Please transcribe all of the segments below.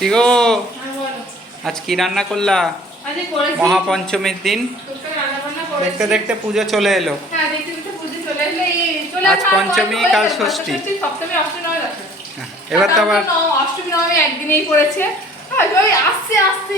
কি গো, আজ কি রান্না করলা? মহাপঞ্চমীর দিন দেখতে দেখতে পুজো চলে এলো। আজ পঞ্চমী, কাল ষষ্ঠী। এবার তো আবার অষ্টমী নবমী একদিনেই পড়েছে। আস্তে আস্তে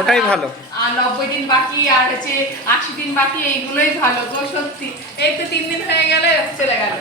ওটাই ভালো। আর 90 দিন বাকি আর হচ্ছে 80 দিন বাকি, এইগুলোই ভালো গো সত্যি। এই তো 3 দিন হয়ে গেলে চলে গেল।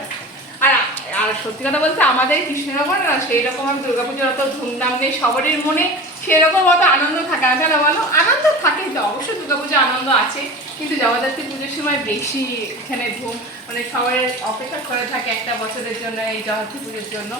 আর আর সত্যি কথা বলতে আমাদের কৃষ্ণনগর না সেই রকম আর দুর্গাপুজোর অত ধুমধাম নেই, সবারই মনে সেরকম অত আনন্দ থাকে না, কেন বলো? আনন্দ থাকে তো, অবশ্যই দুর্গাপুজো আনন্দ আছে, কিন্তু জগদ্ধাত্রী পুজোর সময় বেশি এখানে ধুম, মানে সবাই অপেক্ষা করে থাকে একটা বছরের জন্য এই জগদ্ধাত্রী পুজোর জন্য।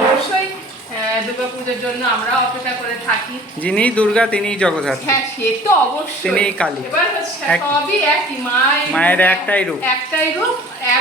অবশ্যই দুর্গা পুজোর জন্য আমরা অপেক্ষা করে থাকি। যিনি দুর্গা তিনিই জগদ্ধাত্রী। হ্যাঁ, সে তো অবশ্যই। তিনিই কালী। এবার সবই একই, মায়ের একটাই রূপ,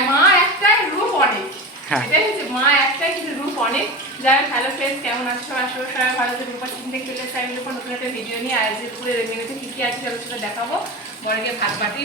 মা একটাই, রূপ অনেক। হ্যাঁ, এটাই হচ্ছে মা একটাই কিন্তু রূপ অনেক। যারা হ্যালো ফ্রেন্ডস, কেমন আছো? আশা করি সবাই ভালো আছে। রূপা চিন্তা চলে চাইলে নতুন একটা ভিডিও নিয়ে আজ দুপুরে মেনুতে কি কি আছে চলো সেটা দেখাবো। বড়কে ভাত বাটি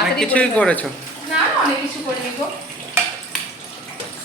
অনেক কিছুই করেছো। না, অনেক কিছু করিনি গো,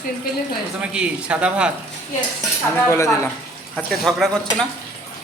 সিম্পলি হয়েছে। তুমি কি সাদা ভাত? ইয়েস, আমি বলে দিলাম। আজকে ঝগড়া করছো না?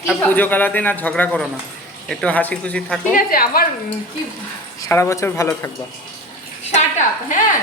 আর পুজো কালা দিন আর ঝগড়া করো না, একটু হাসি খুশি থাকো। ঠিক আছে, আবার কি সারা বছর ভালো থাকবা। Shut up. হ্যাঁ,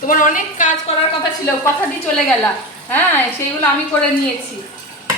তোমার অনেক কাজ করার কথা ছিল, কথা দিয়ে চলে গেলা। হ্যাঁ, সেইগুলো আমি করে নিয়েছি।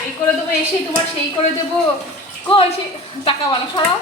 এই করে দেবো, এসেই তোমার সেই করে দেবো। কই সে টাকা বলো, সরাও।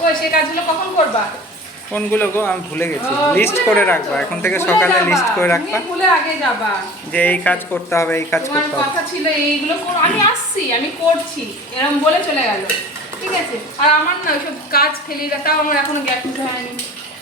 কই সে কাজগুলো কখন করবা? কোনগুলো গো? আমি ভুলে গেছি। লিস্ট করে রাখবা, এখন থেকে সকালে লিস্ট করে রাখবা, ভুলে আগে যাবা যে এই কাজ করতে হবে, এই কাজ তোমার করতে হবে। কথা ছিল এইগুলো করো, আমি আসছি, আমি করছি, এরকম বলে চলে গেল। ঠিক আছে, আর আমার না ওইসব কাজ ফেলে রাখাও আমার এখনো গ্যাস উঠে হয়নি।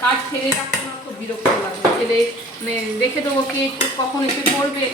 কাজ ফেলে রাখতে আমার খুব বিরক্ত লাগে, ফেলে মানে রেখে দেবো, কে কখন এসে করবে,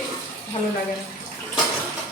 ভালো লাগে না।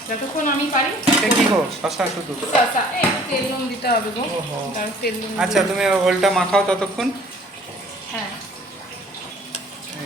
যতক্ষণ আমি পারি। কি গো, শশা শুধু? শশা, এই তেল নুন দিতে হবে গো। কারণ তেল নুন। আচ্ছা, তুমি ওলটা মাখাও ততক্ষণ। হ্যাঁ,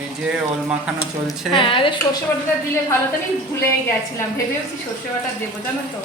এই যে ওল মাখানো চলছে। হ্যাঁ, আরে সর্ষে বাটাটা দিলে ভালো, তো আমি ভুলেই গেছিলাম, ভেবেওছি সর্ষে বাটা দেবো জানো তো,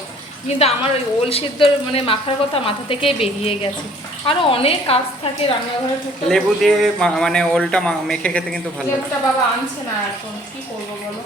কিন্তু আমার ওই ওল সিদ্ধ মানে মাখার কথা মাথা থেকেই বেরিয়ে গেছে। আরো অনেক কাজ থাকে রান্নাঘরে। লেবু দিয়ে মানে ওলটা মেখে খেতে কিন্তু ভালো লাগে। লেবুটা বাবা আনছে না এখন, কি করবো বলো?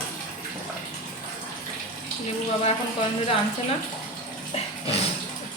লেবু বাবা এখন কয়েকদিন ধরে আনছে না,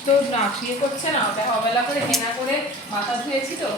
তো না ইয়ে করছে না, ওটা অবেলা করে হেনা করে মাথা ধুয়েছি তো,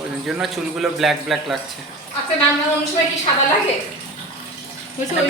ওই জন্য চুলগুলো ব্ল্যাক ব্ল্যাক লাগছে। আচ্ছা, রান্নার অন্য সময় কি সাদা লাগে?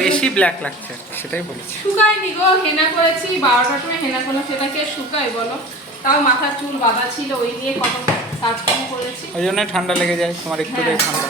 বেশি ব্ল্যাক লাগছে, সেটাই বলেছি। শুকায়নি গো, হেনা করেছি 12টার সময় হেনা করলাম, সেটাকে শুকাই বলো? তাও মাথার চুল বাঁধা ছিল, ওই নিয়ে কত কাজকর্ম করেছি। ওই জন্য ঠান্ডা লেগে যায় তোমার, একটু ঠান্ডা।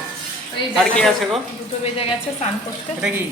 আর কি আছে গো? 2টো বেজে গেছে স্নান করতে। এটা কি?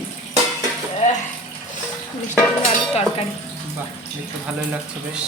মিষ্টি কুমড়ো আলুর তরকারি। বাহ, দেখতে ভালোই লাগছে বেশ।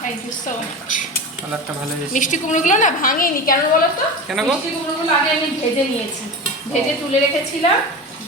Thank you so much. কালারটা ভালো এসেছে। মিষ্টি কুমড়োগুলো না ভাঙিনি, কেন বলো তো? কেন গো? মিষ্টি কুমড়োগুলো আগে আমি ভেজে নিয়েছি, ভেজে তুলে রেখেছিলাম,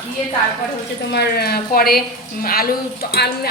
দিয়ে তারপরে হচ্ছে তোমার পরে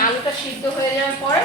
আলুটা সিদ্ধ হয়ে যাওয়ার পর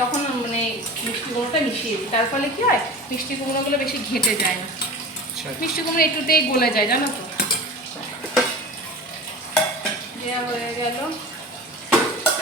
তখন মানে মিষ্টি কুমড়োটা মিশিয়ে দিই। তার ফলে কি হয়, মিষ্টি কুমড়োগুলো বেশি ঘেঁটে যায় না। মিষ্টি কুমড়ো একটুতেই গলে যায় জানো তো। দেওয়া হয়ে গেল।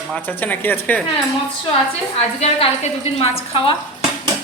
মাছ আছে নাকি আজকে? হ্যাঁ, মৎস্য আছে আজকে আর কালকে, দুদিন মাছ খাওয়া।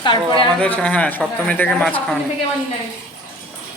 তারপরে আমাদের হ্যাঁ সপ্তমী থেকে মাছ খাওয়া নেই। থেকে নিরামিষ।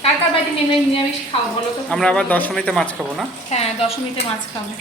কার কার বাড়িতে নিরামিষ খাও বলো তো? আমরা আবার দশমীতে মাছ খাবো না? হ্যাঁ, দশমীতে মাছ খাবো।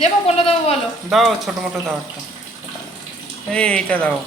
দেবো কোনটা দেবো বলো? দাও, ছোট মোটো দাও একটা। এইটা দাও,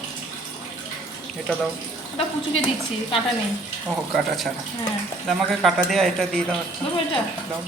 এটা দাও। ওটা পুচুকে দিচ্ছি, কাটা নেই। ও, কাটা ছাড়া? হ্যাঁ, আমাকে কাটা দিয়ে এটা দিয়ে দাও একটা। দেবো এটা? দাও।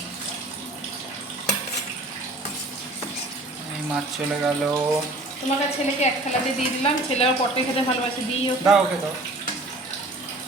এই মাছ চলে গেল। তোমাকে ছেলেকে এক থালাতে দিয়ে দিলাম, ছেলেও পটকা খেতে ভালোবাসে, দিই ওকে। দাও, ওকে দাও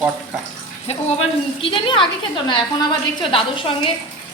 পটকা। ও আবার কি জানি আগে খেতো না, এখন আবার দেখছো দাদুর সঙ্গে,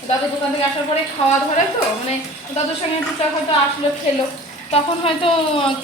দাদুর দোকান থেকে আসার পরে খাওয়া ধরে তো, মানে দাদুর সঙ্গে টুকটাক হয়তো আসলো, খেলো, তখন হয়তো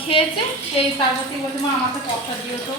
খেয়েছে, সেই তারপর থেকে বলছে মা আমাকে পটকা দিও তো।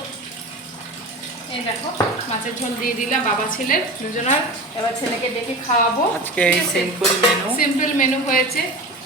এই দেখো মাছের ঝোল দিয়ে দিলাম বাবা ছেলের দুজনের। এবার ছেলেকে ডেকে খাওয়াবো। আজকে এই সিম্পল মেনু হয়েছে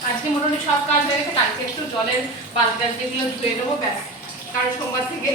আজকে। মোটামুটি সব কাজ হয়ে গেছে, কালকে একটু জলের বালতি যেগুলো ধুয়ে নেবো ব্যাস, কারণ সোমবার থেকে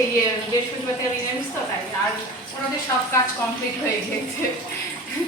বৃহস্পতিবার থেকে নিরামিষ তো, তাই আর ওনাদের সব কাজ কমপ্লিট হয়ে গেছে।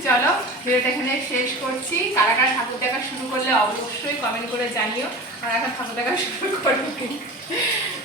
চলো ভিডিওটা এখানে শেষ করছি। কারা কারা ঠাকুর দেখা শুরু করলে অবশ্যই কমেন্ট করে জানিও। আর এখন ঠাকুর দেখা শুরু করবো,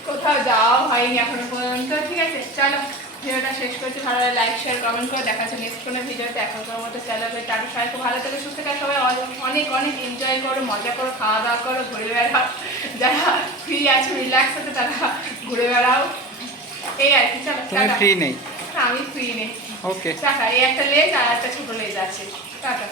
কোথাও যাওয়া হয়নি এখনো পর্যন্ত। ঠিক আছে, চলো ভিডিওটা শেষ করছি, ভালো লাগে লাইক শেয়ার কমেন্ট করে দেখা যাচ্ছে নেক্সট কোনো ভিডিওতে। এখনকার মতো চ্যানেলে টাটা, সবাই খুব ভালো থেকে সুস্থ থাকে, সবাই অনেক অনেক এনজয় করো, মজা করো, খাওয়া দাওয়া করো, ঘুরে বেড়াও, যারা ফ্রি আছে রিল্যাক্স আছে তারা ঘুরে বেড়াও, এই আর কি। চলো তুমি ফ্রি নেই? আমি ফ্রি নেই। ওকে টাটা। এই একটা লেজ আর একটা ছোট লেজ আছে। টাটা।